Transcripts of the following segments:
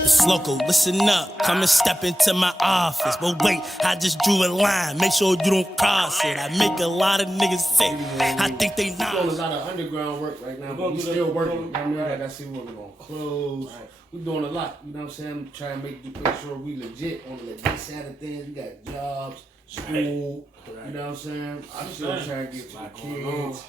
It's loco, listen up, come and step into my office. But wait, I just drew a line, make sure you don't cross it. I make a lot of niggas sick, I think they not. We're doing a lot of underground work right now, but we still working. I mean, I gotta see what we're gonna close. We're doing a lot, you know what I'm saying? I'm trying to make sure we legit on the legit side of things. We got jobs, school, you know what I'm saying? I'm still trying to get to the kids.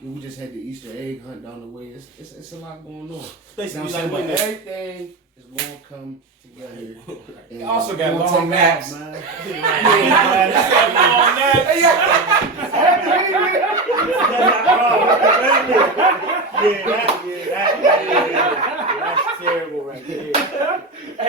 We just had the Easter egg hunt down the way. It's a lot going on. You know what I'm saying? But everything is going to come together. You also got long naps. Man. Long That's terrible right there. I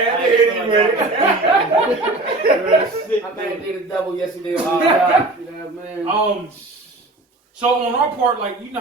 did a double yesterday on the job. You know what I mean? So on our part, like we a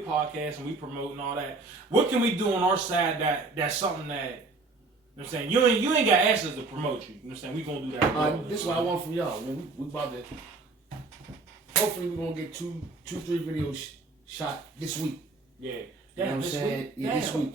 podcast and we promote and all that. What can we do on our side that's something that, you know what I'm saying, you ain't got access to promote you. You know what I'm saying? We gonna do that. This is what I want from y'all. We about to. Hopefully we're gonna get two, 3 videos shot this week. Yeah. You know what I'm saying? Yeah, this week.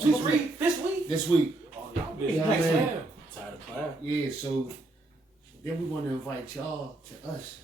This week. Oh, y'all busy. Yeah, man. Tired of playing. Yeah, so then we want to invite y'all to us.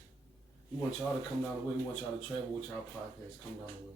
We want y'all to come down the way. We want y'all to travel with y'all podcast. Come down the way.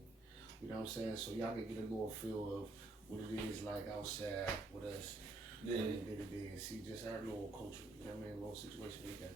You know what I'm saying? So y'all can get a little feel of what it is like outside with us. Yeah. Day-to-day and see just our little culture. You know what I mean? Little situation we got.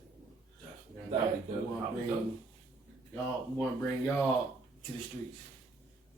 That'd be dope. We want to bring y'all to the streets.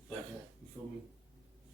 Definitely. You feel me?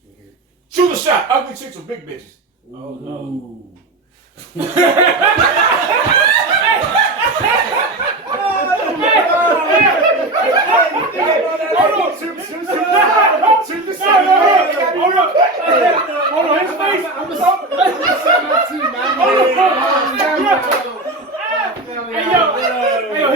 Yeah. Shoot a shot. Ugly chicks or big bitches. Oh no.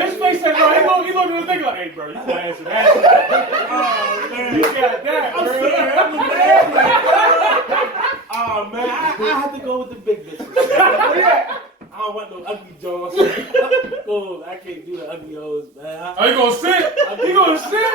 His face said, bro, he looking at the nigga like, hey, bro, you gonna answer that. Oh, man. You got that, bro. Oh, man. I have to go with the big bitches. I don't want no ugly jaws. Oh, I can't do the ugly hoes, man. Oh, you gonna sit? You gonna sit?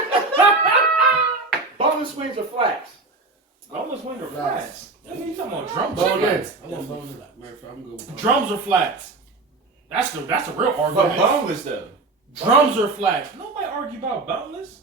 Boneless wings or flats? Boneless wings or flats? I mean, you talking about drums? Boneless. I'm good. Drums or flats? That's the real argument. But boneless though. Drums or flats? Nobody argue about boneless.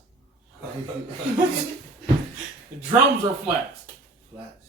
Drums or flats? Flats.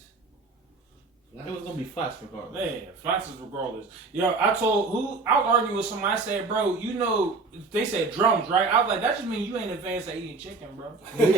It was gonna be flats regardless. Man, flats is regardless. Yo, I was arguing with somebody. I said, bro, you know, they said drums, right? I was like, that just means you ain't advanced at eating chicken, bro. That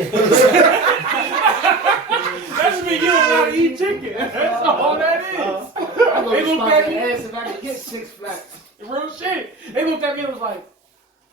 just means you don't know how to eat chicken. That's all that is. I'm They looked at me. ass if I could get 6 flats. Real shit. They looked at me and was like,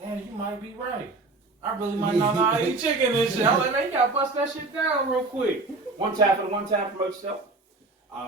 damn, you might be right. I really might not know how to eat chicken and shit. I was like, man, you gotta bust that shit down real quick. One tap for the one tap, promote yourself.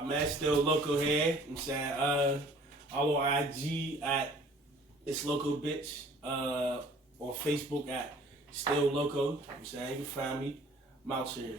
Man, still local here. I'm saying, all on IG at It's Loco Bitch, on Facebook at Still Loco. I'm saying, you can find me. I'm out here.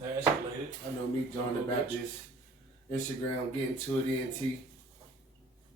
That escalated. I know me, John the Baptist. Instagram, getting to it, ENT.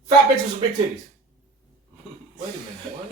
Fat bitches or big titties? Wait a minute, what?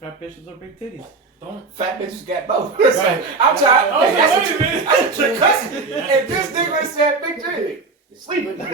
Fat bitches or big titties? Don't. Fat bitches got both. Right. I'm trying. Oh, wait a minute. That's a trick question. And this nigga said big titty. You're sleeping. You're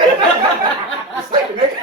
sleeping, nigga.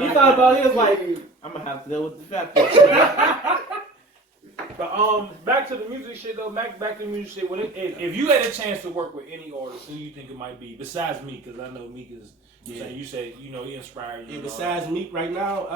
He thought about it. He was like, I'm gonna have to deal with the fat bitch. But back to the music shit though. Back to the music shit. If you had a chance to work with any artist, who you think it might be besides Meek? Because I know Meek is. Yeah. You said he inspired you. Yeah, besides Meek right now,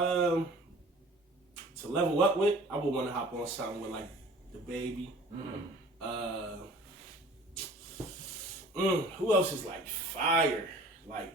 to level up with, I would want to hop on something with like the Baby. Who else is like fire? Like,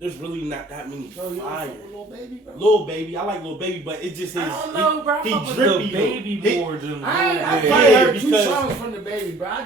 there's really not that many fire. Lil Baby, bro. Lil Baby, I like Lil Baby, but it just is. I don't know, bro. He fuck with drippy, Lil Baby though. more than Lil I Baby. probably heard 2 because- songs from the Baby, bro.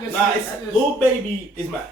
Lil Baby is my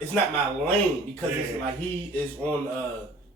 it's not my lane because it's like he is on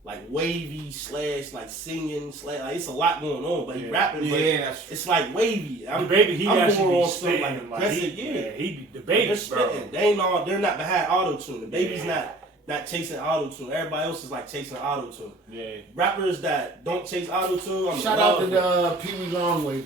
like wavy / like singing / like it's a lot going on, but he rapping, but it's like wavy. The Baby, he I'm actually more be on some like spitting, aggressive, he be the They're Baby, bro. spitting. They're not behind auto tune. The Baby's not that chasing auto tune. Everybody else is like chasing auto tune. Yeah. Rappers that don't chase auto tune, I'm Shout out to Pee Wee Longway.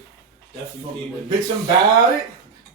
definitely Pee Wee. Bitch, I'm about it.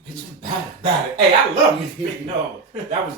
Bitch, I'm about it. Hey, I love this bitch. No, that was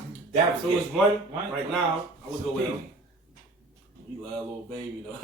So it's it. one One. right now. I would go with him. You love Lil Baby though.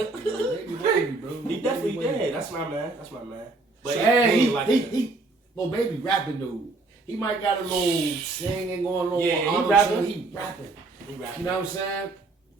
Baby, bro. He definitely did. That's my man. That's my man. But Hey, ain't like that. he Lil Baby rapping dude. He might got a little singing going on. Yeah, he auto-tune. rapping. He rapping. He rapping. You know what I'm saying?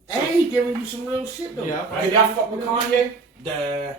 And he giving you some real shit though. Yeah, can y'all fuck with Kanye? Da-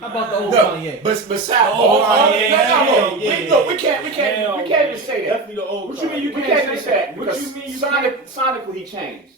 How about the old No, Kanye? but besides, Oh, Kanye, yeah. look, we can't even say that. Definitely the old. What you mean you We can't can't say say that that? What because you mean you sonically he changed.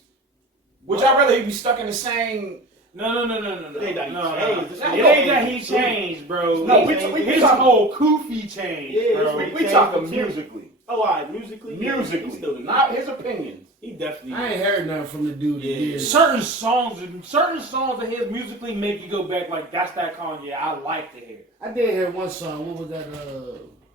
Would y'all rather he be stuck in the same? No. It ain't that he No. changed. It ain't that he changed, bro. No, His talking- whole koofy changed, bro. we talking musically. Oh, alright, musically. He still Musically, the not his opinions. He definitely. I ain't heard nothing from the dude. Yeah. in years. Certain songs of his musically make you go back like that's that Kanye I like to hear. I did hear one song. What was that?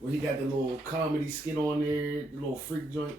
Where he got the little comedy skit on there, the little freak joint.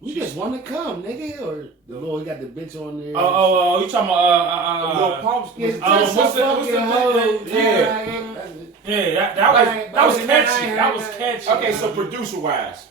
We just want to come, nigga. Or the little he got the bitch on there. Oh, you talking about Lil Pump. Yeah, what's just the- a what's the- fucking hoe. yeah. yeah, that was catchy. That was catchy. Okay, so producer wise,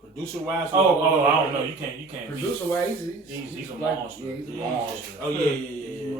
Producer wise. Oh, I don't know. You can't. Producer wise, He's a like- monster. Yeah, he's a Yeah. monster. Oh yeah.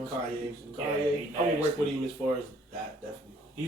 Kanye. Yeah, he I would work nasty. with him as far as that. Definitely. He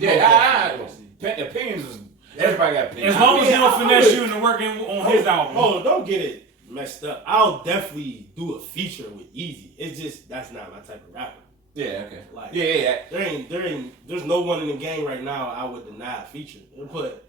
opinions is everybody got opinions. as long as he Yeah, don't I finesse would. you into working on his album. Oh, don't get it messed up. I'll definitely do a feature with Easy. It's just that's not my type of rapper. Yeah, okay. Like Yeah. there's no one in the game right now I would deny a feature. But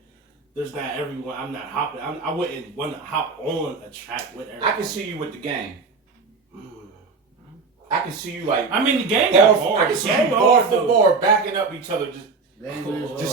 there's not everyone. I'm not hopping. I wouldn't want to hop on a track with everyone. I can see you with the game. I can see you like. I mean, the game got I hard. can see Game you bar hard, for though. bar backing up each other, just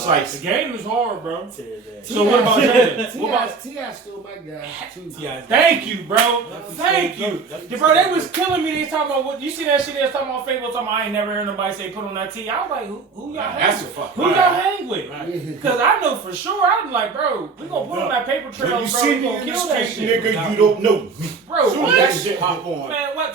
like. The game is hard, bro. So So what about Jada? What about? T.I. still my guy too. Thank you, bro. Thank you, bro. They was killing me. They was talking about what you see that shit. They was talking about Facebook. Talking about I ain't never heard nobody say put on that T. I was like, who y'all hang That's a with? fuck. Who y'all hang with? Because I know for sure. I'm like, bro, we gonna put on that paper trail, When you bro. see We me gonna in the kill that street, shit, nigga, you don't know me. bro. Soon as What? that shit hop on. Man, what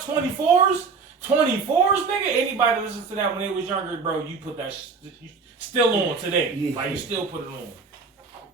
24s? 24s, nigga. Anybody that listens to that when they was younger, bro, you put that you still on today. Yeah. Like you still put it on.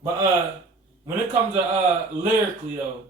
But when it comes to lyrically though,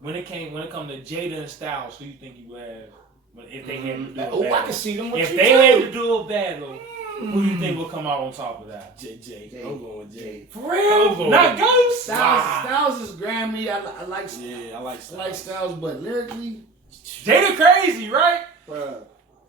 when it comes to Jada and Styles, who you think you would have if they had to do a Oh, I battle? can see them with If you they too. had to do a battle, who do you think will come out on top of that? Jay. I'm going with Jay. For real? Not Ghost? Styles is Grammy. I like Yeah, I like Styles, but lyrically, Jada crazy, right?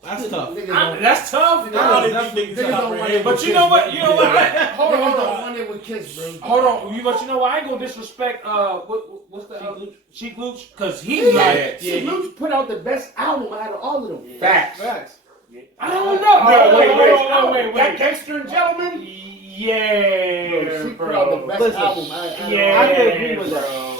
That's tough. niggas don't- That's tough. niggas bro. don't- That's big niggas top don't right want here. it But with you know Kiss, what? bro. You know what? Hold Niggas on. don't want it with Kiss, bro. Hold on, but you know what? I ain't gonna disrespect what's the Sheik Luch? Cause he Yeah. like See, Luke put out the best album out of all of them. Facts. I don't know. No, wait. Gangster and Gentlemen. Yeah, Bro, she put bro. out the best Listen, album out of Yeah, I can agree with bro. that.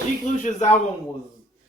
Sheik Lucia's album was.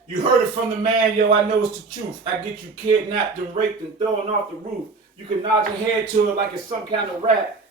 You heard it from the man, yo, I know it's the truth. I get you kidnapped and raped and thrown off the roof. You can nod your head to it like it's some kind of rap.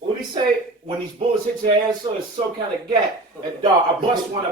What he say? When these bullets hit your ass, so it's some kind of gap. And dog, I bust one,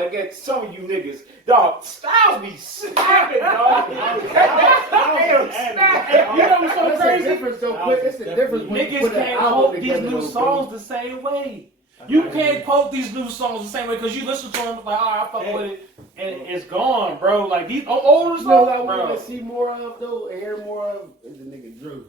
I get some of you niggas. Dog, Styles be snapping, dog. Damn, snapping. You know what's so That's crazy? the difference, though. Quick. It's the difference when you Niggas put an can't album quote these together, new though, songs bro. the same way. You can't quote these new songs the same way because you listen to them like, oh, I fuck with it, and it's gone, bro. Like these older You know what I songs, want bro. to see more of, though, and hear more of, is the nigga Drew.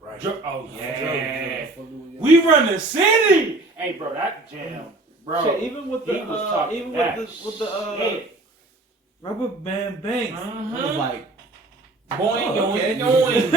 Right. Oh yeah, Drew. we run the city. Hey, bro, that jam, bro. Shit, even with the he was talking even that with the shit. Rubber Band Banks, Mhm. it was like Boing, okay. going. You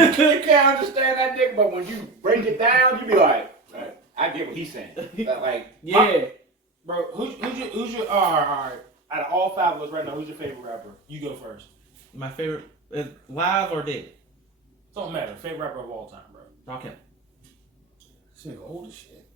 can't understand that nigga, but when you break it down, you be like, I get what he's saying. Like, Yeah, bro. Who's your? All right. Out of all five of us right now, who's your favorite rapper? You go first. my favorite is live or dead. Don't matter. Favorite rapper of all time, bro. Rock him. This nigga old as shit.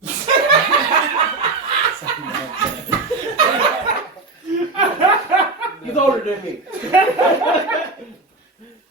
He's older than me.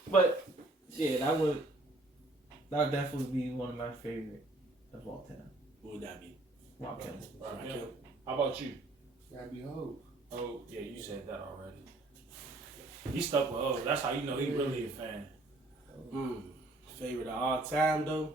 But yeah, that would definitely be one of my favorite of all time. What would that be? Okay. Yeah. How about you? Gotta be Hov. Oh, yeah, you said that already. He stuck with O. That's how you know he really a fan. Favorite of all time though?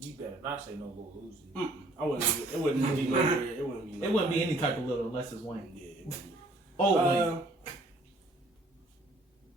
You better not say no Lil Uzi. I wouldn't. It wouldn't be no. It wouldn't be. No It wouldn't be any type of little unless it's Wayne. Yeah. It wouldn't be. Oh, Wayne.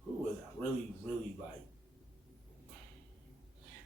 Who was I really like?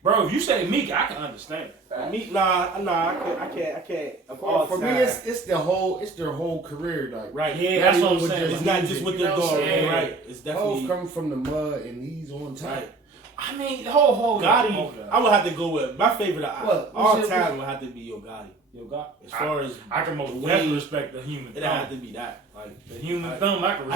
Bro, if you say Meek, I can understand. Me? Nah. I can't. Of all For me, time. it's their whole career. Like, right. Yeah, not that's what I'm even with saying. It's not music, just what you they're know what I'm doing. saying? Right. It's definitely Hov coming from the mud and he's on top. right. I mean, hold Gotti. on. I would have to go with my favorite of What? all What's time. your- Would have to be Yo Gotti. Yo, God. As far as I can most Wayne, definitely respect the human it had to thumb. be that. Like The human thumb, I can I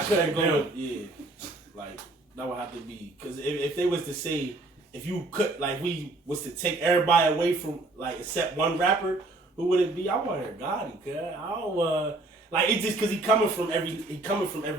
respect couldn't go them. with like that would have to be because if they was to say if you could like we was to take everybody away from like except one rapper, who would it be? I want to hear Gotti, cause I don't like it just because he coming from every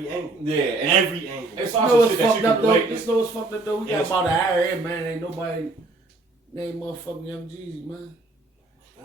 angle. Yeah, and Every angle. it's You know also what's shit that you fucked can up though? relate You to. know what's fucked up though? We got Yes. about an hour in, man. Ain't nobody named motherfucking Young Jeezy, man.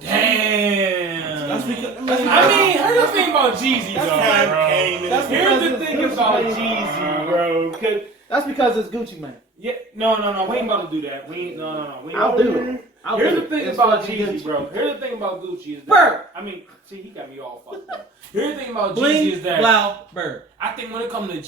Damn. That's because I mean, here's the thing about Jeezy, That's though, time bro. came and- Here's the thing about Jeezy, bro. 'Cause That's because it's Gucci Mane. yeah, no, we ain't about to do that. We ain't, no. We ain't I'll about to do it. Here's the thing about fucking Jeezy, Gucci. bro. Here's the thing about Gucci is that, Bird. I mean, see, he got me all fucked up. Here's the thing about Bling, Jeezy is that blow, bird. I think when it comes to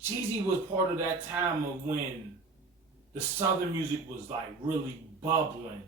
Jeezy was part of that time of when the Southern music was like really bubbling.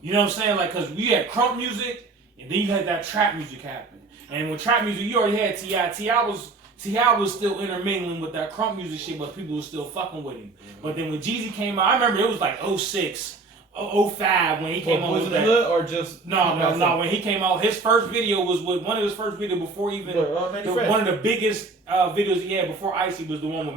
You know what I'm saying? Like, cause we had crunk music, and then you had that trap music happen. And with trap music, you already had T.I. T.I. was still intermingling with that crunk music shit, but people were still fucking with him. But then when Jeezy came out, I remember it was like 06, 05 when he came out Was with it that. hood or just No. When he came out, his first video was with one of his first videos before even one of the biggest videos he had before Icy was the one with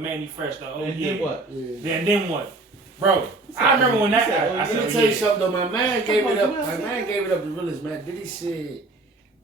Manny Fresh. The And then what? And then what, bro? I remember when that. I Let me said, tell you something though. My man gave it up. My man gave it up the realest, man. Did he say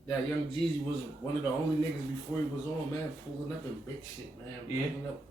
that Young Jeezy was one of the only niggas before he was on, man, pulling up in big shit, man. Yeah. Pulling up.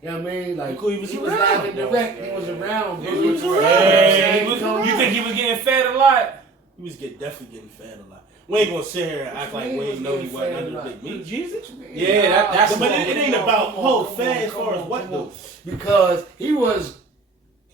You know what I mean? Like, Look who he was around. live and direct. He was around. He was around. Hey, you think he was getting fed a lot? He was definitely getting fed a lot. We ain't gonna sit here and act like we ain't know he wasn't under the big meat. Jesus? Yeah, that's But it ain't about whole fed as far as what though. Because he was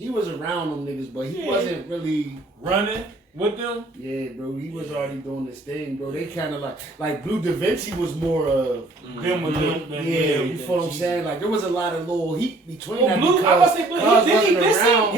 around them niggas, but he wasn't really Running with them? Yeah, bro, he was already doing this thing, bro. They kind of like Blue Da.w.c was more of Them with them. yeah, you feel what I'm saying? Like there was a lot of little heat between Well, them Blue, I was say, Blue, Cuz he wasn't dissed around.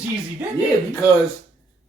Jeezy, didn't he? Yeah, because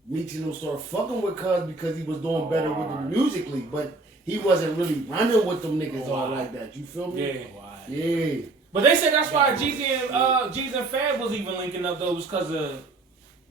Meech and them started fucking with Cuz because he was doing better with them musically, but he wasn't really running with them niggas all like that. You feel me? Yeah. Yeah. But they said that's why Jeezy and Fab was even linking up though, was because of,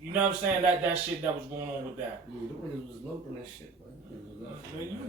you know what I'm saying, that shit that was going on with that. Yeah, them niggas was loping that shit, man.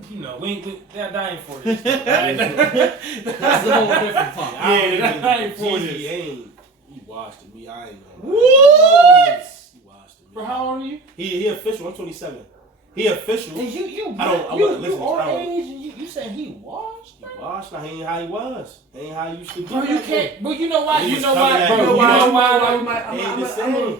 You know, that ain't for this. That's a whole different talk. Yeah, that ain't for Jeezy this. ain't. He washed it. I ain't know. What? He washed it. For how old are you? He official. I'm 27. He official. You listen, our I don't- age and you saying he washed? He washed. Now he ain't how he was. He ain't how he used to be. Bro, you can't. But you know why? He You was know coming why, at bro? you. You know why? He ain't the same.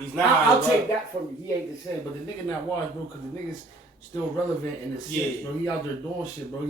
He's not how he I'll was. take that from you. He ain't the same, but the nigga not washed, bro, because the nigga's still relevant in the sense, Yeah. bro. He out there doing shit, bro.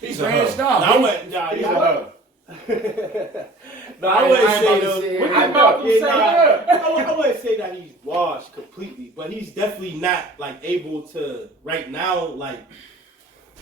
He's a branched hoe. out. I wouldn't. Nah, He's you a know hoe. No, I wouldn't I ain't say about to though. say it. What I you ain't about to say? I wouldn't say that he's washed completely, but he's definitely not like able to right now. Like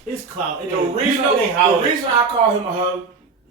his clout. The reason I call him a hoe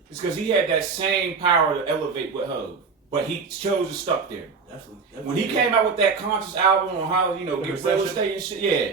is because he had that same power to elevate with Hov, but he chose to stuck there. Definitely. When he came out with that conscious album on how get real estate and shit, yeah.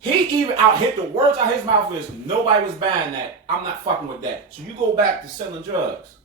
He even hit the words out his mouth is nobody was buying that. I'm not fucking with that. So you go back to selling drugs.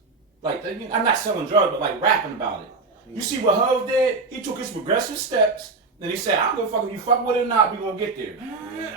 Like I'm not selling drugs, but like rapping about it. You see what Hov did? He took his progressive steps. Then he said, "I don't give a fuck if you fuck with it or not. We gonna get there."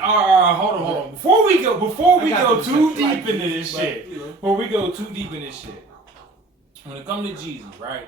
Hold on. Before we go too deep into this shit, when it comes to Jeezy, right?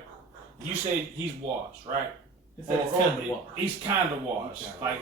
You say he's washed, right? He said it's kind of washed. He's kind of washed. Like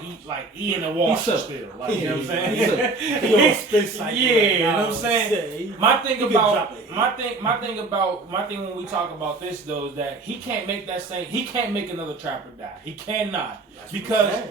he in the wash He's still. Like, you know what I'm saying? He on a spin cycle. Yeah, you know what I'm saying? My thing when we talk about this though is that he can't make another trapper die. He cannot. Because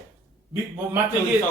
But my thing is,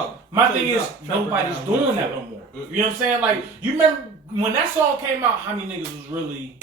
nobody's doing that no more. You know what I'm saying? Like, you remember when that song came out, how many niggas was really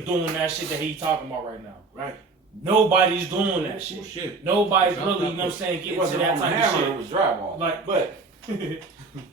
doing that shit that he talking about right now? Right. Nobody's doing that shit. Nobody's really, you know what I'm saying, getting to that type of shit. It was drywall. Like, but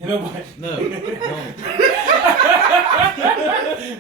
nobody. No.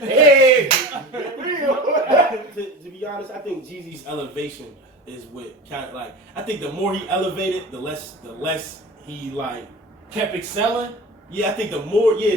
Hey. To be honest, I think Jeezy's elevation is what kind of like. I think the more he elevated, the less he like Kept excelling. Yeah, I think the more he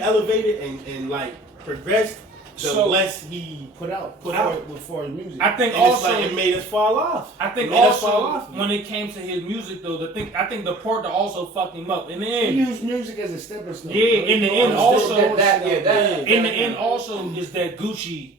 elevated and like progressed, the less he put out before his music. I think and also it made us fall off. I think also when it came to his music though, I think the part that also fucked him up in the end. He used music as a stepping stone. Yeah, in the end also in the end also is that Gucci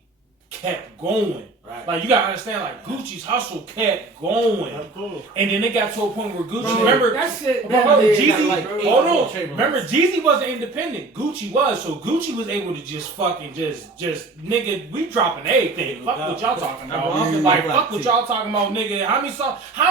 kept going. Right. Like you gotta understand, like Gucci's hustle kept going, and then it got to a point where Gucci. Remember that shit. Jeezy. Hold on. Remember, Jeezy wasn't independent. Gucci was, so Gucci was able to just fucking just nigga. We dropping everything. Fuck what y'all talking about. Like fuck what y'all talking about, nigga. How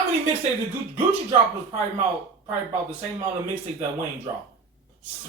many mixtapes did Gucci drop? Was probably about the same amount of mixtapes that Wayne dropped.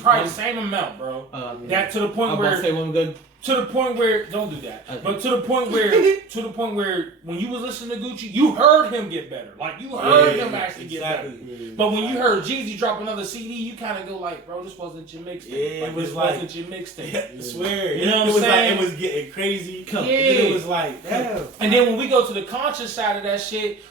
Probably the same amount, bro. That to the point where. To the point where don't do that, but to the point where when you was listening to Gucci, you heard him get better. Like you heard him actually get better. But when you heard Jeezy drop another CD, you kind of go like, bro, this wasn't your mixtape. Yeah, like, this wasn't your mixtape. I swear, you know what I'm saying? Like, it was getting crazy. Yeah. It was like, damn. And then when we go to the conscious side of that shit,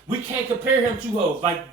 we can't compare him to Hov. Like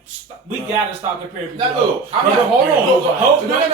we gotta stop comparing people. No, hold on. No.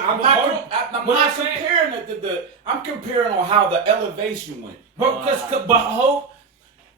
I'm not comparing the. I'm comparing on how the elevation went. But Hov,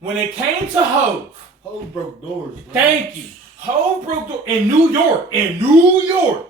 when it came to Hov broke doors. Bro. Thank you. Hov broke door in New York.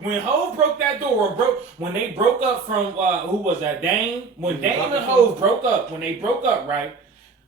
When Hov broke that door, when they broke up from who was that? Dame. When Dame and Hov broke up, right?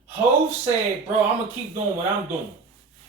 Hov said, "Bro, I'm gonna keep doing what I'm doing."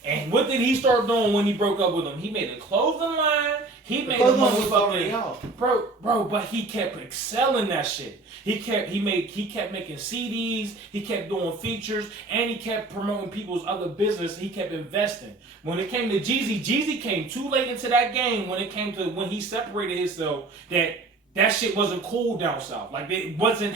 And what did he start doing when he broke up with him? He made a clothing line. He made a motherfucking bro. But he kept excelling that shit. He kept making CDs. He kept doing features, and he kept promoting people's other business. He kept investing. When it came to Jeezy came too late into that game. When it came to when he separated himself, that shit wasn't cool down south. Like it wasn't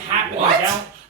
happening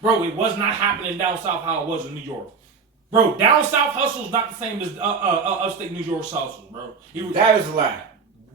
bro. It was not happening down south how it was in New York. Bro, down south hustle's not the same as upstate New York's hustle, bro. That is a lie.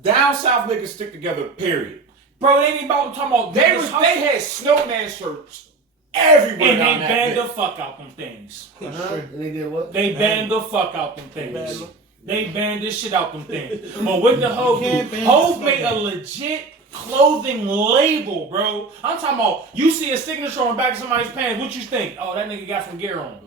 Down south niggas stick together, period. Bro, it ain't about talking about they had snowman shirts everywhere. And they banned the fuck out them things. And they did what? They banned the fuck out them things. They banned this shit out them things. But with the Hov made a legit clothing label, bro. I'm talking about you see a signature on the back of somebody's pants, what you think? Oh, that nigga got some gear on.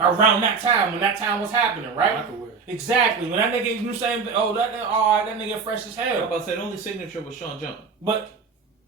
Around that time, when that time was happening, right? Exactly. When that nigga, you saying, that nigga fresh as hell. I'm about to say the only signature was Sean Jump. But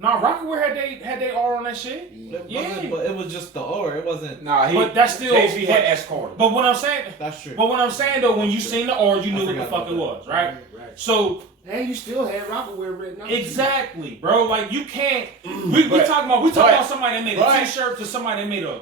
Rockaware had they R on that shit. Yeah, but it was just the R. It wasn't. But that's still. Jay-Z had S Carter. But what I'm saying. That's true. But what I'm saying though, when you seen the R, you knew what the fuck it was, right? So. And you still had Rockaware written out. Exactly, bro. Like you can't. We talking about somebody that made a T-shirt to somebody that made a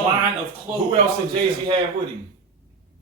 line of clothes. Who else did Jay-Z have with him?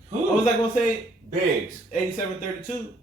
Who? What was I gonna say? Biggs. 8732.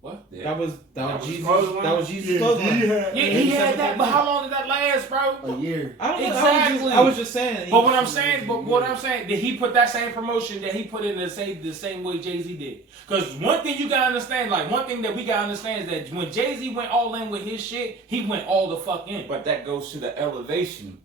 What? Yeah. That was Jesus' clothing line. Yeah, he had that. But how long did that last, bro? A year. I don't know. Exactly. I was just saying. But what I'm saying, did he put that same promotion that he put in the same way Jay-Z did? Because one thing you gotta understand, one thing that we gotta understand is that when Jay-Z went all in with his shit, he went all the fuck in. But that goes to the elevation.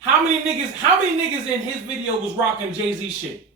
How many niggas in his video was rocking Jay-Z shit?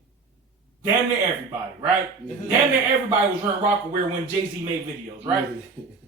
Damn near everybody, right? Mm-hmm. Damn near everybody was wearing Rockaware when Jay-Z made videos, right?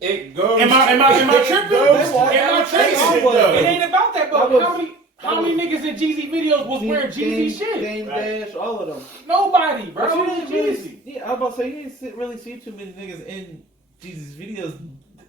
It goes. Am I tripping? It ain't about that, but how many niggas in Jeezy videos was wearing Jeezy shit? Game Dash, all of them. Nobody, bro. But you didn't Jeezy. Yeah, I was about to say you didn't really see too many niggas in Jeezy's videos.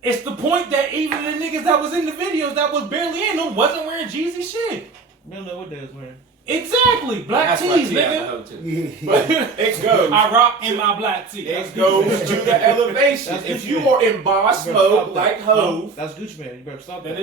It's the point that even the niggas that was in the videos that was barely in them wasn't wearing Jeezy shit. I don't know what they was wearing. Exactly, black tees, nigga. But it goes. I rock in my black tee. It goes to the elevation. If you are in boss mode like Hov, that's Gucci Man. You better stop that.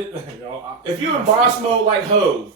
If you're in boss mode like Hov,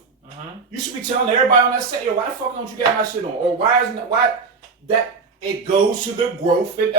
you should be telling everybody on that set, yo, why the fuck don't you got my shit on? Or why that it goes to the growth and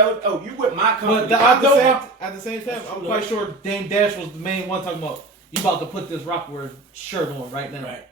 you with my company. But at the same time, I'm quite sure Dame Dash was the main one talking about you about to put this Rockwear shirt on right now. Right.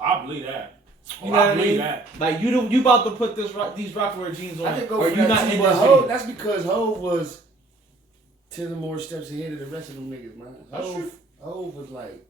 I believe that. You know what I believe mean? that. Like you about to put these Rockwear jeans on. I could go or for you that not too, in but this Hov, video. that's because Hov was 10 more steps ahead of the rest of them niggas, man. Hov was like,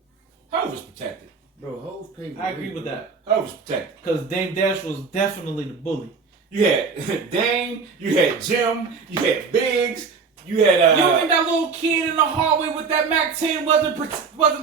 Hov was protected. bro, Hov paid. I agree with that. Hov was protected. Because Dame Dash was definitely the bully. You had Dame, you had Jim, you had Biggs, you had You don't think that little kid in the hallway with that Mac 10 wasn't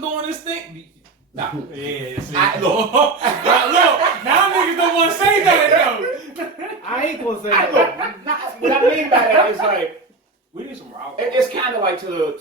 doing this thing? Nah. Yeah, see. Look, Now niggas don't want to say that though. I ain't gonna say that. what I mean by that is like We need some route. it's kind of like to the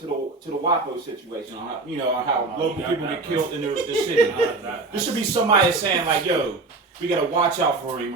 WAPO situation on how how local people get killed in the city. There should be somebody saying like, yo, we gotta watch out for him,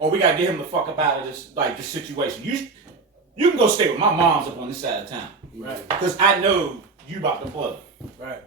or we gotta get him the fuck up out of this situation. You can go stay with my mom's up on this side of town, Right. because I know you about to blow. Right.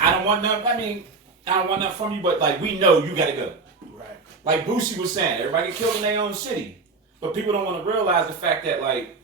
I don't want nothing. I mean, I don't want nothing from you, but like we know you gotta go. Right. Like Boosie was saying, everybody get killed in their own city, but people don't want to realize the fact that like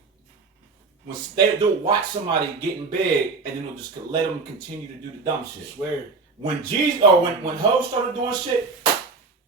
when they'll watch somebody getting big, and then they'll just let them continue to do the dumb shit. Swear. When when Hov started doing shit,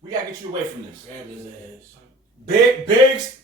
we gotta get you away from this. Grab his ass. Biggs,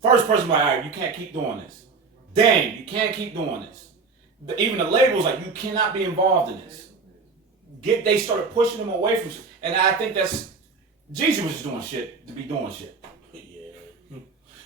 first person like, all right, you can't keep doing this. Dang, you can't keep doing this. Even the labels like, you cannot be involved in this. They started pushing him away from shit, and I think that's Jeezy was just doing shit to be doing shit. Yeah.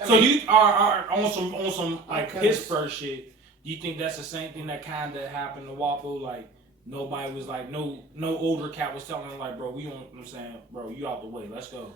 So you are on some like Pittsburgh shit. Do you think that's the same thing that kind of happened to Wapo? Like nobody was like no older cat was telling him like, bro, we don't. I'm saying, bro, you out the way. Let's go.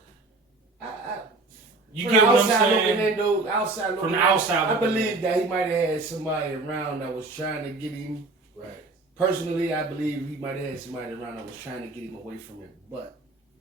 You get what I'm saying? From the outside I looking believe in. that he might have had somebody around that was trying to get him. Right. Personally, I believe he might have had somebody around that was trying to get him away from him. But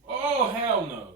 Oh hell no!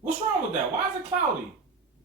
What's wrong with that? Why is it cloudy?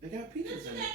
They got peaches in it.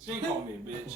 She ain't call me a bitch.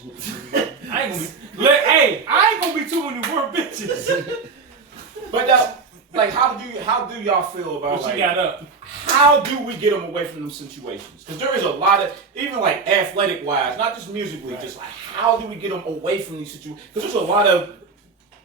I ain't gonna be. Look, hey, I ain't gonna be too many word bitches. But like, how do y'all feel about What like, you got up? how do we get them away from them situations? Because there is a lot of, even like athletic wise, not just musically, just like how do we get them away from these situations? Because there's a lot of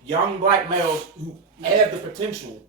young black males who have the potential,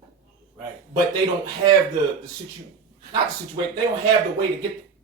Right. but they don't have the situation. They don't have the way to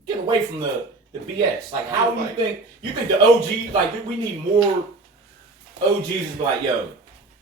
get away from the BS. Like, how do you think the OG, like, we need more OGs to be like, yo,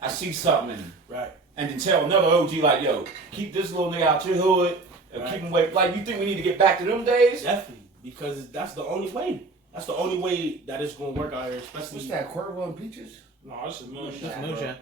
I see something in him. Right. And then tell another OG like, yo, keep this little nigga out your hood, and Right. keep him away. Like, you think we need to get back to them days? Definitely. Because that's the only way. That's the only way that it's gonna work out here, what's especially that, Cuervo and Peaches? No, it's a moonshine. That's bro. moonshine.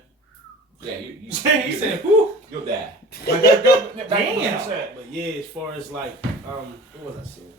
Yeah, you He said, "Whoo." you'll die. But go back to what you Damn. said. But yeah, as far as like what was I saying?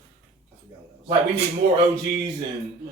I forgot what I was Like, we need more OGs and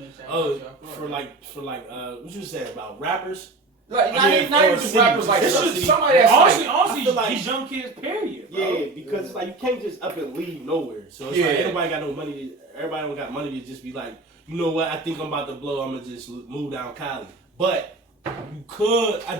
for what you said about rappers. like I mean, not even for just city, rappers, like for city. somebody that's Honestly, like, honestly, I feel like- these young kids, period. Bro. Yeah, because it's like you can't just up and leave nowhere. So it's Yeah. like everybody got no money. Everybody don't got money to just be like, you know what? I think I'm about to blow. I'm gonna just move down Cali. But you could. I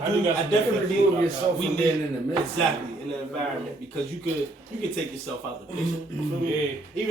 definitely think Remove yourself we from need being in the midst. exactly in the environment because you could take yourself out the picture. You feel me? Yeah.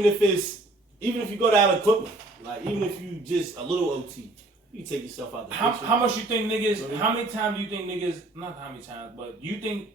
Even if you go to Allen Clipper, like even if you just a little OT, you can take yourself out the picture. How much you think niggas? How many times do you think niggas? Not how many times, but you think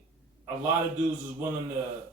a lot of dudes is willing to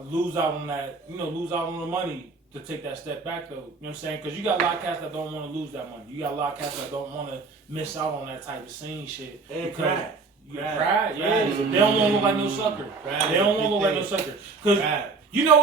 lose out on that? You know, lose out on the money to take that step back, though. You know what I'm saying? Because you got a lot of cats that don't want to lose that money. You got a lot of cats that don't want to miss out on that type of scene shit. And because pride. You Pride. pride, yeah. Pride. They don't want to look like no sucker. Pride They don't is a want to look big like no thing. sucker. Because Pride. you know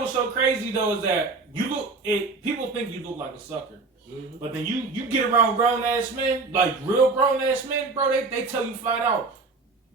what's so crazy though is that people think you look like a sucker. Mhm. But then you get around grown ass men, like real grown ass men, bro, they tell you flat out,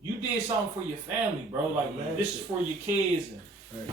you did something for your family, bro. Like, Man, this is shit. for your kids and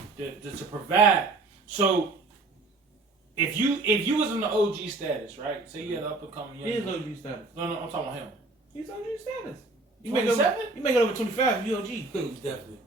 to provide. So if you was in the OG status, right? Say you had up and coming He is young. OG status. No, I'm talking about him. He's OG status. You 27? make it over 25. You OG. Definitely.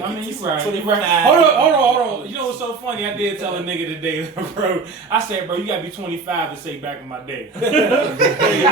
I mean, you right. 25. Hold on. You know what's so funny? I did tell a nigga today, bro. I said, bro, you gotta be 25 to say back in my day.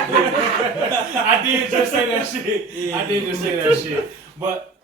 I did just say that shit. Yeah. I did just say that shit. But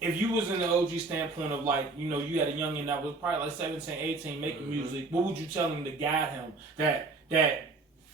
if you was in the OG standpoint of like, you know, you had a youngin that was probably like 17, 18 making music, what would you tell him to guide him that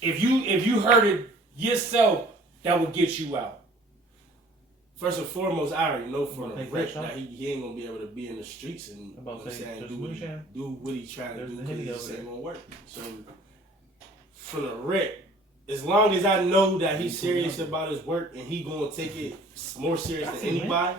if you heard it yourself, that would get you out? First and foremost, I already know for the Take rip that that he ain't gonna be able to be in the streets and you know what I'm saying, do what he trying to do because it just ain't gonna work. So from the rip, as long as I know that he's serious about his work and he gonna take it more serious than anybody,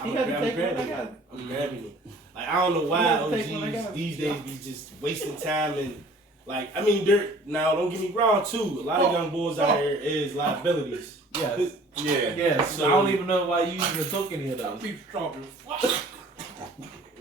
I'm grabbing it. I'm grabbing it. Like I don't know why OGs these days be just wasting time and like I mean now don't get me wrong too. A lot of young boys out here is liabilities. Yes. Yeah. So I don't even know why you even took any of those. Be strong as fuck.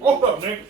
Hold up, nigga.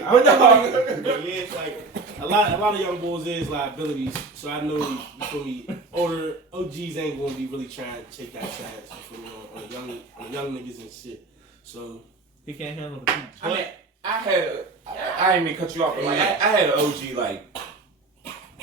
But yeah, it's like a lot of young boys is liabilities. So I know you feel me. Older OGs ain't gonna be really trying to take that chance on the young niggas and shit. So He can't handle the beat. I mean, I didn't mean to cut you off, but like I had an OG like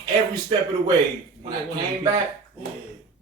every step of the way. When I came back, yeah,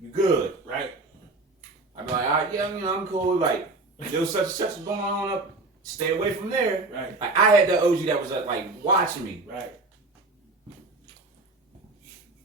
you good. right. I'd be like, all right, yeah, you know, I'm cool. Like, there was such and such going on up. Stay away from there. Right. Like, I had that OG that was like watching me. Right.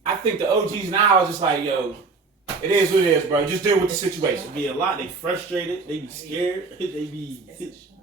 I think the OGs now are just like, yo, it is what it is, bro. Just deal with the situation. It be a lot. They frustrated. They be scared. They be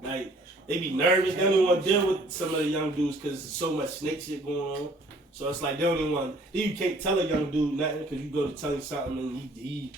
like they be nervous. They don't even want to deal with some of the young dudes because there's so much snake shit going on. So it's like they don't even want. You can't tell a young dude nothing because you go to tell him something and he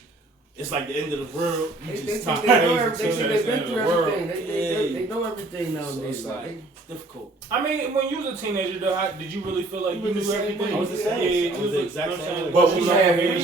it's like the end of the world. You just talk crazy. They've been through everything. They know everything So nowadays. it's like it's difficult. I mean, when you was a teenager, though, did you really feel like you knew everything? I was the same. Yeah, I was the exact same. But we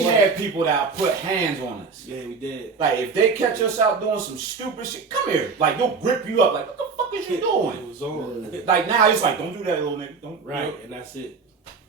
had people that put hands on us. Yeah, we did. Like, if they catch us out doing some stupid shit, come here. Like, they'll grip you up. Like, what the fuck is you It doing? was on. Like, now it's like, don't do that, little nigga. Don't. Right, and that's it.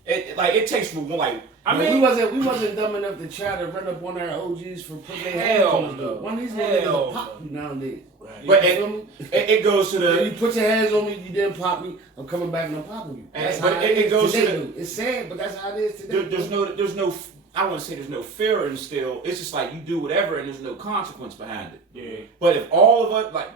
It takes for one, like, I mean, we wasn't dumb enough to try to run up on our OGs for putting their hands Hell on us. no. One of these niggas will pop you nowadays. Right. but You feel me? it goes to If you the. put your hands on me, you didn't pop me. I'm coming back and I'm popping you. That's But how it goes today, to the- dude. It's sad, but that's how it is today. There's no. I want to say there's no fear instilled. It's just like you do whatever and there's no consequence behind it. yeah. But if all of us, like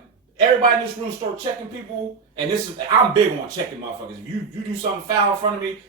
everybody in this room, start checking people, and I'm big on checking motherfuckers. If you do something foul in front of me,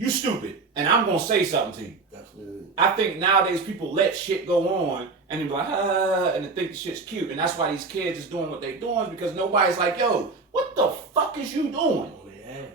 you stupid, and I'm gonna say something to you. Definitely. I think nowadays people let shit go on and they be like, and they think the shit's cute, and that's why these kids is doing what they doing because nobody's like, yo, what the fuck is you doing?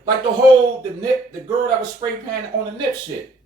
Like the girl that was spray painting on the nip shit.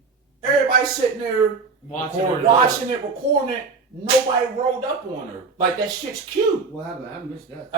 Everybody sitting there watching it, recording it. Nobody rolled up on her. Like that shit's cute. What happened? I missed that.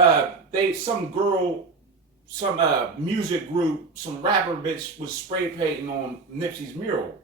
Some music group, some rapper bitch was spray painting on Nipsey's mural.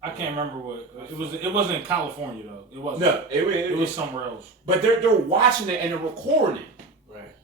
I can't remember what it was. It wasn't in California though. It wasn't. No, it was somewhere else. But they're watching it and they're recording it. Right.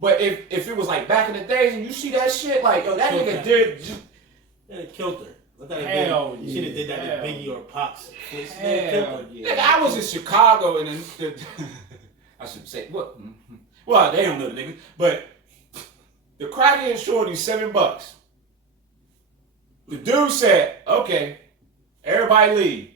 But if it was like back in the days and you see that shit, like yo, that nigga did. They killed her. Hell You should have did that with Biggie or Pops. Hell yeah. Nigga, I was in Chicago and then I should say what? Well, they don't know the nigga, but the crackhead shorty $7. The dude said, "Okay, everybody leave."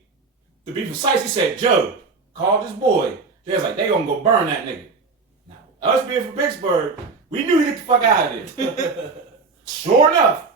To be precise, he said, "Joe, call this boy." They was like, "They gonna go burn that nigga." Now, us being from Pittsburgh, we knew to get the fuck out of there. Sure enough,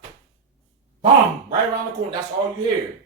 boom, right around the corner. That's all you hear.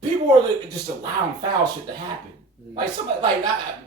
People are just allowing foul shit to happen. Like somebody,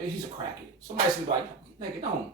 he's a crackhead. Somebody should be like, "Nigga, don't."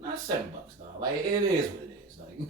Not $7, dog. Like it is what it is. Like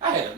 I had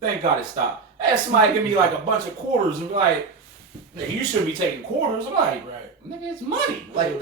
thank God it stopped. I had somebody give me like a bunch of quarters and be like, "Nigga, you shouldn't be taking quarters." I'm like, Right. "Nigga, it's money." Like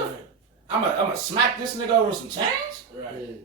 I'm gonna smack this nigga over some change. Right.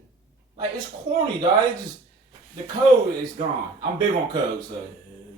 Like it's corny, dog. It's just the code is gone. I'm big on code, so.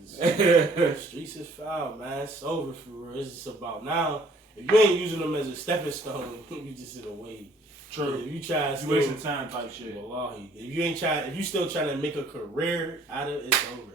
Streets is foul, man. It's over for real. It's just about now. If you ain't using them as a stepping stone, you just in a way. True. If you try, You wasting time type shit. Wallahi. If you still trying to make a career out of it, it's over.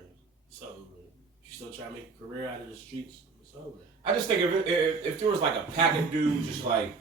It's over. If you still trying to make a career out of the streets, it's over. I just think if there was like a pack of dudes just like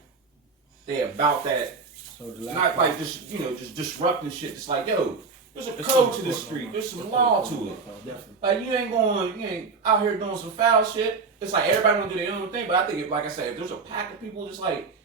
they about that, not like just disrupting shit. Just like yo, there's a code to the street. There's some law to it. Definitely. Like you ain't out here doing some foul shit. it's like everybody want to do their own thing, but I think if, like I said, if there's a pack of people just like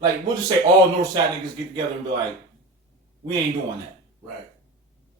we'll just say all Northside niggas get together and be like, we ain't doing that. Right.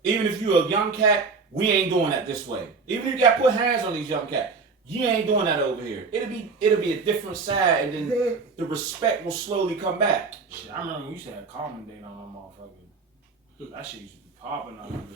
Even if you a young cat, we ain't doing that this way. Even if you got to put hands on these young cats, you ain't doing that over here. It'll be a different side, and then the respect will slowly come back. Shit, I remember we used to have common date on that motherfucker. That shit used to be popping on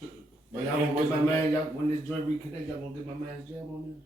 that. Well, y'all gonna get my man, y'all, when this joint reconnect, y'all gonna get my man's jam on this?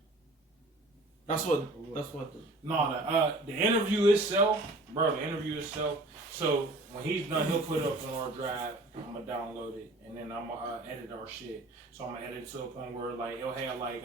That's what. No, the interview itself, bro. The interview itself. So when he's done, he'll put it up on our drive. I'm gonna download it, and then I'm gonna edit our shit. So I'm gonna edit it to a point where like it'll have like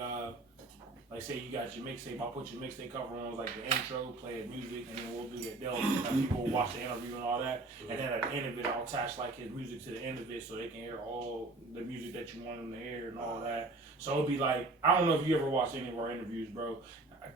say you got your mixtape. I'll put your mixtape cover on like the intro, play the music, and then we'll do that. People will watch the interview and all that, and then at the end of it, I'll attach like his music to the end of it, so they can hear all the music that you want them to hear and all that. So it'll be like, I don't know if you ever watched any of our interviews, bro,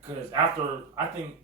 because after I think.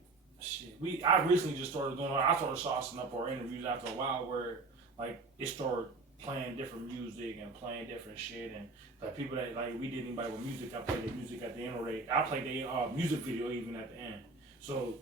Shit, I recently just started doing. I started saucing up our interviews after a while, where like it started playing different music and playing different shit, and like people that like we did anybody with music, I played their music at the end, or I played their music video even at the end. So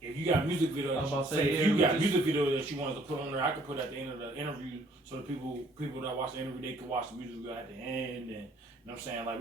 if you got music video, if you got music video that you wanted to put on there, I could put at the end of the interview, so the people that watch the interview, they could watch the music video at the end, and you know what I'm saying, like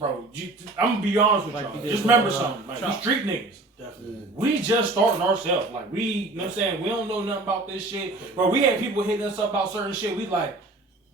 I'm gonna be honest with y'all. Just remember something. Like, we street niggas. Definitely. We just starting ourselves. Like, you know what I'm saying? We don't know nothing about this shit. Bro, we had people hitting us up about certain shit. We like,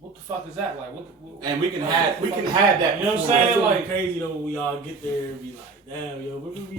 what the fuck is that? Like, what and we can have that. You know what I'm saying? That's like crazy though when we all get there and be like, damn, yo, what do we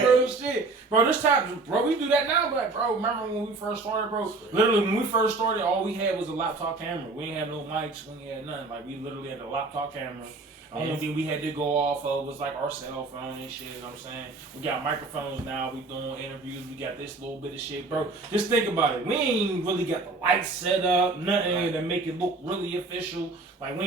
bro, shit. Bro, this time, bro, we do that now, but bro, remember when we first started, bro? Literally, when we first started, all we had was a laptop camera. We ain't had no mics, we ain't had nothing. Like, we literally had a laptop camera. The only thing we had to go off of was like our cell phone and shit, you know what I'm saying? We got microphones now, we doing interviews, we got this little bit of shit. Bro, just think about it. We ain't really got the lights set up, nothing to make it look really official. Like, we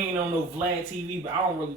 ain't on no Vlad TV, but I don't really,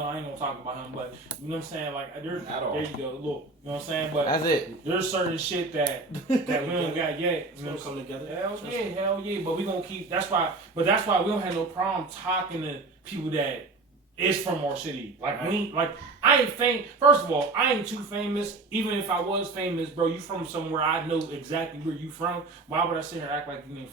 I ain't gonna talk about him, but you know what I'm saying? Like, there you go, look, you know what I'm saying? But that's it. There's certain shit that we don't got yet. It's gonna come together. Hell yeah, but we gonna keep, that's why we don't have no problem talking to people that is from our city. Like, I ain't famous. First of all, I ain't too famous. Even if I was famous, bro, you from somewhere I know exactly where you from. Why would I sit here and act like you ain't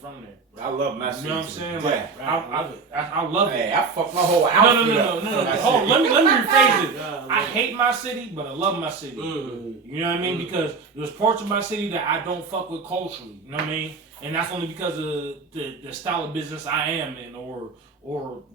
from there? I love my city. You know what I'm saying? Like, I love it. Hey, I fucked my whole outfit up. No. Hold on, let me rephrase it. I hate my city, but I love my city. You know what I mean? Because there's parts of my city that I don't fuck with culturally. You know what I mean? And that's only because of the style of business I am in, or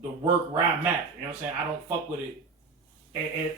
the work where I'm at. You know what I'm saying? I don't fuck with it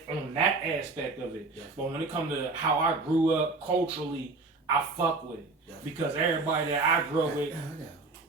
on that aspect of it. Yeah. But when it comes to how I grew up culturally, I fuck with it. Yeah. Because everybody that I grew up with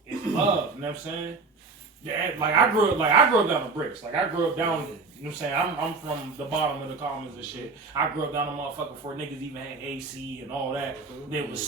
is love. You know what I'm saying? Yeah, I grew up down the bricks. Like, I grew up down, you know what I'm saying? I'm from the bottom of the commons and shit. I grew up down the motherfucker before niggas even had AC and all that. There was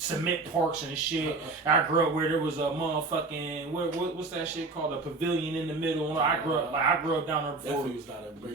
cement parks and shit. I grew up where there was a motherfucking what's that shit called, a pavilion in the middle. I grew up down there before. Definitely was not a brick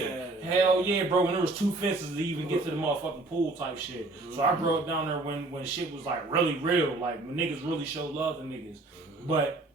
spot. Hell yeah, bro. When there was 2 fences to even get to the motherfucking pool type shit. So I grew up down there when shit was like really real, like when niggas really showed love to niggas. But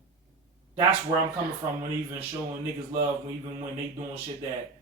that's where I'm coming from when even showing niggas love, even when they doing shit that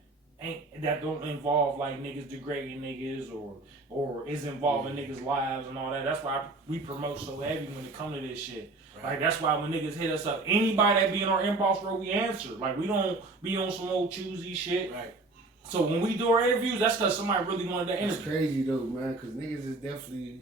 don't involve like niggas degrading niggas or is involving niggas' lives and all that. That's why we promote so heavy when it comes to this shit. Right. Like, that's why when niggas hit us up, anybody that be in our inbox, bro, we answer. Like, we don't be on some old choosy shit. Right. So when we do our interviews, that's because somebody really wanted that interview. It's crazy though, man, because niggas is definitely.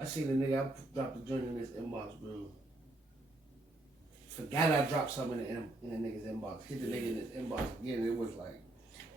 I seen a nigga, I dropped a joint in his inbox, bro. Forgot I dropped something in the nigga's inbox. Hit the nigga in his inbox again. It was like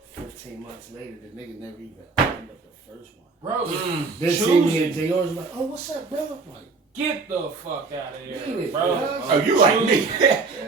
15 months later. The nigga never even opened up the first one. Bro, then see me and JR was like, "Oh, what's up, bro?" I'm like, get the fuck out of here, bro. Oh, you like me?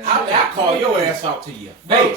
I call your ass out to you. Hey,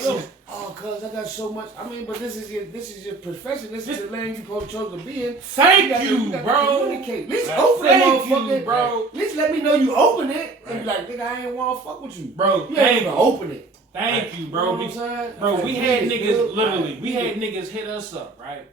oh, cuz I got so much. I mean, but this is your profession. This is the lane you chose to be in. Thank you, bro. Communicate. At least open that motherfucker, bro. At least let me know you open it and be like, nigga, I ain't want to fuck with you, bro. You ain't even open it. Thank you, bro. You know what I'm saying? Bro, we had niggas literally. We had niggas hit us up, right?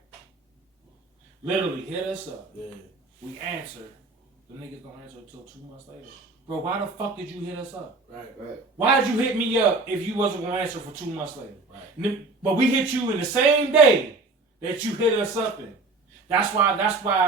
Literally hit us up. Yeah. We answer. The niggas don't answer until 2 months later. bro, why the fuck did you hit us up? Right. Why did you hit me up if you wasn't gonna answer for 2 months later? Right. But we hit you in the same day that you hit us up in. That's why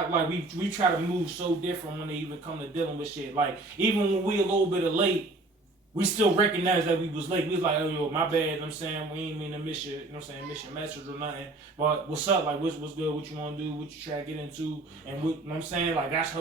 like we try to move so different when they even come to dealing with shit. Like even when we a little bit of late, we still recognize that we was late. We was like, oh yo, my bad, you know what I'm saying? We ain't mean to miss your, you know what I'm saying, miss your message or nothing. But what's up? Like what's good, what you wanna do, what you try to get into, and what, you know what I'm saying? Like that's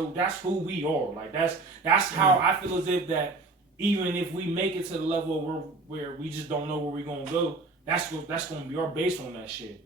who we are. Like that's how I feel as if that even if we make it to the level where we just don't know where we're gonna go, that's gonna be our base on that shit.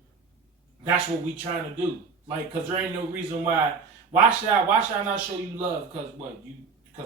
That's what we trying to do. Like, cause there ain't no reason why should I not show you love? Cause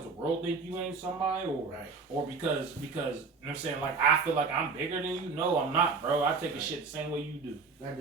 the world think you ain't somebody, or because you know what I'm saying, like I feel like I'm bigger than you. No, I'm not, bro. I take a shit the same way you do. Like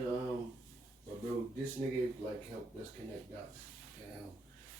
but bro, this nigga like helped us connect dots.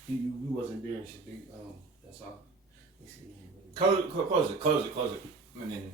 We wasn't there and shit. That's all. Close it. And then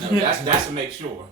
no, that's to make sure.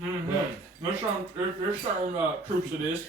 Mm-hmm. There's certain truths to this.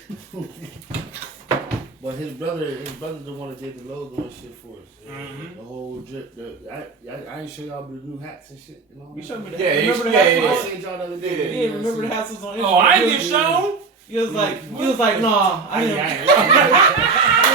But his brother the one that did the logo and shit for us. Mm-hmm. The whole drip. I ain't show y'all the new hats and shit. You know? You showed me the Yeah, remember the I hats? seen y'all the other day. Yeah, remember the hats was on Instagram? Oh, I ain't get shown. He was like, nah, I didn't. He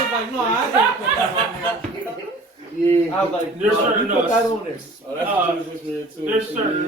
was like, no, I didn't put that on there. Yeah. I was like, There's no, certain you put that on there. Oh, that's what you was too. There's certain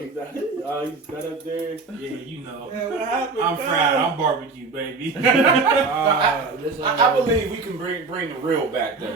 he's got up there. yeah, you know. Yeah, what happened? I'm fried. I'm barbecue, baby. I believe we can bring the real back there.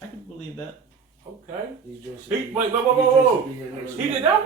I can believe that. Okay. Wait. Whoa. He did that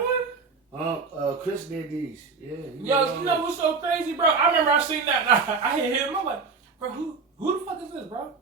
one? Chris did these. Yeah. Yo, you know what's so crazy, bro? I remember I seen that. And I hit him. I'm like, bro, who the fuck is this, bro?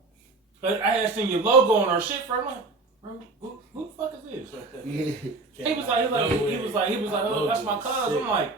I had seen your logo on our shit, bro. I'm like, bro, who the fuck is this? Yeah. He was like, oh, that's my cuz. I'm like,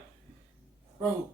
bro,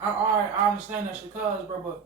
I understand that's your cuz, bro, but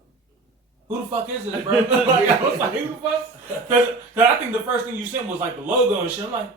who the fuck is this, bro? Like, I was like, who the fuck? Cause I think the first thing you sent was like the logo and shit. I'm like,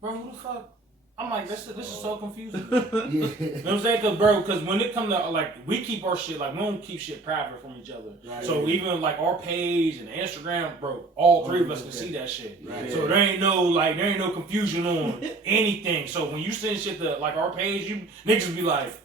bro, who the fuck? I'm like, this is so confusing. Yeah. You know what I'm saying? Cause when it come to like, we keep our shit, like we don't keep shit private from each other. Right. So even like our page and Instagram, bro, all three of us can see that shit. Right. So there ain't no confusion on anything. So when you send shit to like our page, you niggas be like,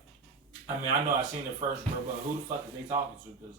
I mean, I know I seen it first, bro, but who the fuck is they talking to? Cause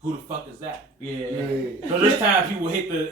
who the fuck is that? Yeah. So there's times people hit the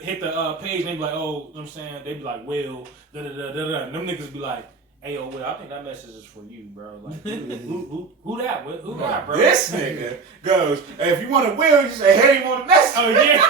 page and they be like, oh, you know what I'm saying? They be like, Will, da-da-da-da-da. And them niggas be like, hey, yo, Will, I think that message is for you, bro. Like, who that? Who that, bro? This nigga goes, hey, if you want to Will, you say, hey, you want a message? Oh, yeah.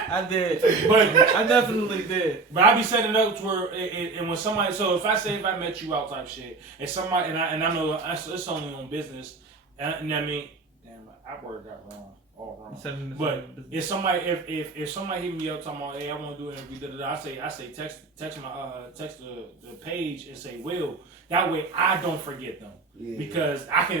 I did. But I definitely did. But I be setting up to where, and when somebody, so if I met you out type shit, and somebody, and I know it's only on business, and I mean, damn, I worded that wrong, all wrong. But if somebody hit me up talking about, hey, I want to do an interview, I say text the page and say Will. That way I don't forget them. Yeah. Because I can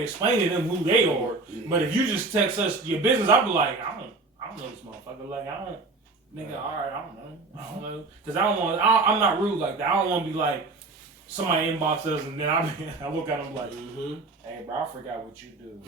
explain to them who they are. Yeah. But if you just text us your business, I'll be like, I don't know this motherfucker. Like nigga, all right, I don't know. Because I'm not rude like that. I don't want to be like, somebody inbox us and then I look at them like, hey bro, I forgot what you do.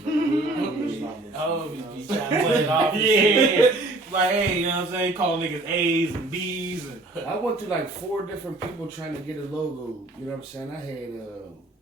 Oh, you trying to play it off. Yeah. Like, hey, you know what I'm saying? Call niggas A's and B's. And I went through like 4 different people trying to get a logo. You know what I'm saying? I had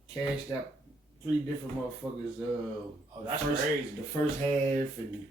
cashed out 3 different motherfuckers. That's crazy. The first half, and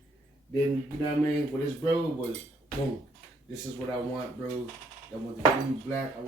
then, you know what I mean? With his bro was, boom, this is what I want, bro. I want the blue black. I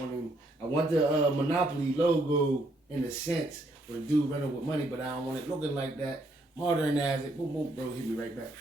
want the Monopoly logo in the sense where the dude running with money, but I don't want it looking like that. Modernize it. Boom, boom, bro, hit me right back.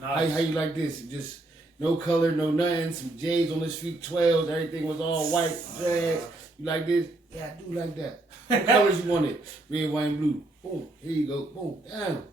Nice. How you like this? Just no color, no nothing. Some J's on his feet, 12s. Everything was all white. Drags. You like this? Yeah, I do like that. What colors you wanted? Red, white, and blue. Boom. Here you go. Boom. Damn.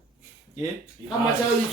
Yeah. How much tell you?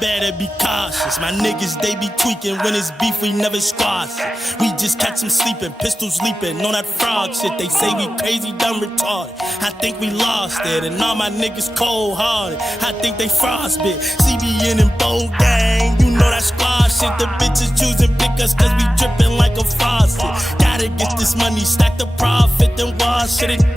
Better be cautious. My niggas, they be tweaking. When it's beef, we never squash it. We just catch them sleeping, pistols leaping on that frog shit. They say we crazy, dumb, retarded. I think we lost it, and all my niggas cold-hearted. I think they frostbit. CBN and Bold Gang, you know that squad shit. The bitches choosing pick us cause we dripping like a faucet. Got Gotta get this money, stack the profit, then wash it and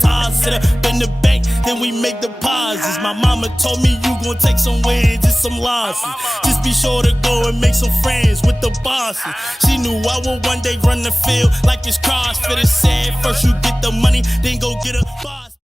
toss it up in the bank. Then we make deposits. My mama told me you gon' take some wins and some losses. Just be sure to go and make some friends with the bosses. She knew I would one day run the field like it's CrossFit. It said first you get the money, then go get a boss.